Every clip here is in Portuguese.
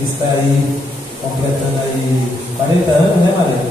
que está aí completando aí 40 anos, né, Maria?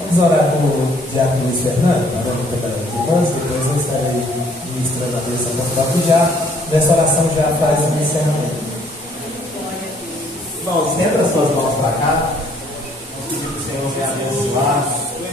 Vamos orar com o Diácono Luiz Fernando, orando pela irmãs, depois eu estarei ministrando a bênção pastoral, que já, nessa oração já faz o encerramento. Irmãos, estenda as suas mãos para cá, vamos pedir para o Senhor me abençoar,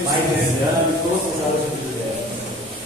mais esse ano e todos os anos que vier.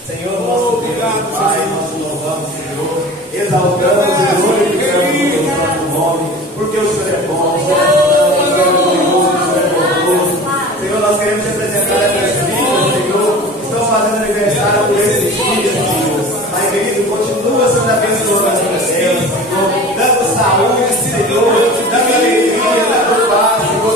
Senhor, nosso Deus, Pai, nós louvamos o Senhor, exaltamos e glorificamos o teu santo nome, porque o Senhor é bom, o Senhor é glorioso, o Senhor é bondoso. Senhor, nós queremos te apresentar essas vidas, Senhor, que estão fazendo aniversário por esses dias, Senhor. Pai querido, continua sendo abençoando a vida delas, Senhor, dando saúde, Senhor, dando alegria, dando paz, Senhor,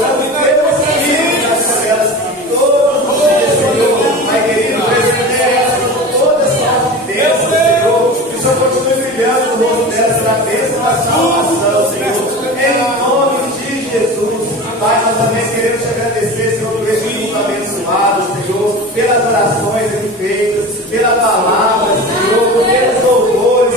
dando Deus, Filho, na vida delas, todos os dias, Senhor. Pai querido, presente elas com toda a sorte de Deus, Senhor, que o Senhor continue brilhando no rosto delas pela bênção da salvação, Senhor, em nome de Jesus. Pai, nós também queremos te agradecer, Senhor, por esse culto abençoado, Senhor, pelas orações aqui feitas, pela palavra, Senhor, pelos louvores,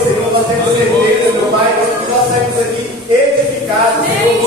Senhor. Nós temos certeza, meu Pai, que nós saímos aqui edificados, Senhor,